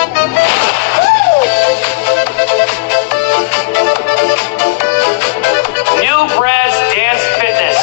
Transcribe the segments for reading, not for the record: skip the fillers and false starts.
New Braz Dance Fitness.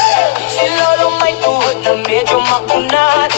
Si Lolo may tuhod na medyo makunat.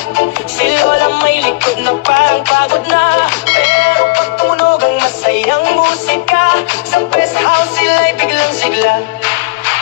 Si Lola may likod na parang pagod na. Pero pag tunog ang masayang musika, sa best house sila'y biglang sigla.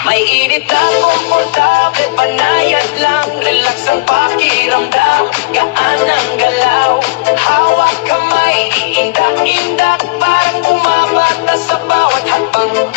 May init na komportable, panayat lang. Relax ang pakiramdam, gaan ang galaw. Hawak kamay, iindak-indak, parang bumabata sa bawat hakbang.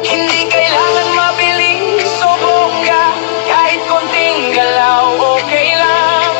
Hindi kailangan mabilis o bongga, kahit konting galaw, okay lang.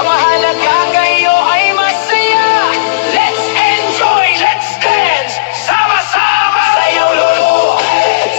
Ang mahalaga kayo ay masaya. Let's enjoy, let's dance, sama-sama. Sayaw lolo,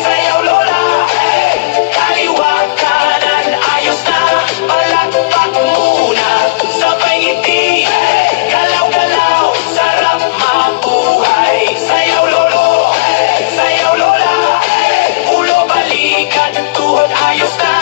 sayaw lola, kaliwa kanan, ayos na. Palakpak muna, sabay ngiti, galaw-galaw, sarap mabuhay. Sayaw lolo, sayaw lola, ulo balikan, tuhod ayos na.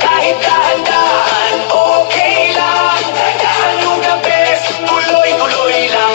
Kahit dahan-dahan, okay lang. Sa luga bes, tuloy-tuloy lang.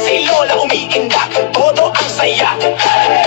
Si Lola umiindak, todo ang saya.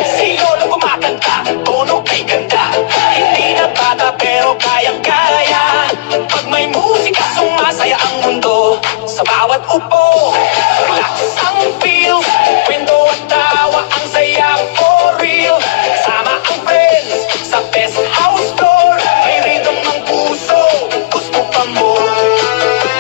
Si Lola kumakanta, tono ay ganda. Hindi na bata pero kayang-kaya. Pag may musika, sumasaya ang mundo. Sa bawat upo, relax ang feel. Kwento at tawa, ang saya for real. Sama ang friends sa best house store. May rhythm ng puso, gusto pa mo.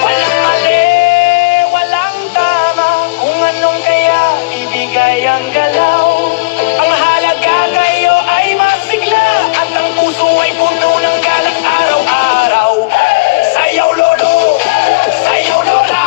Walang mali, walang tama, kung anong kaya ibigay ang galaw. Ang mahalaga kayo ay masigla, at ang puso ay puno ng galak araw-araw. Sayaw lolo, sayaw lola,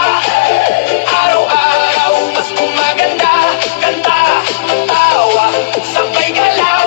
araw-araw mas gumaganda. Kanta, tawa, sabay galaw.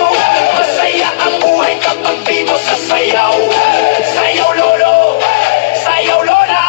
Masaya ang buhay kapag bibo sa sayaw. Sayaw lolo, sayaw lola,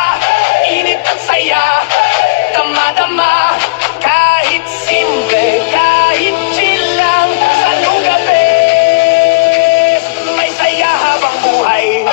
init at saya. Dama-dama, kahit simple, kahit chill lang. Sa lugar bes, may saya habang buhay.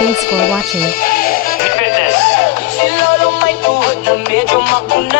Thanks for watching. Fitness. Si Lolo may tuhod na medyo makuna.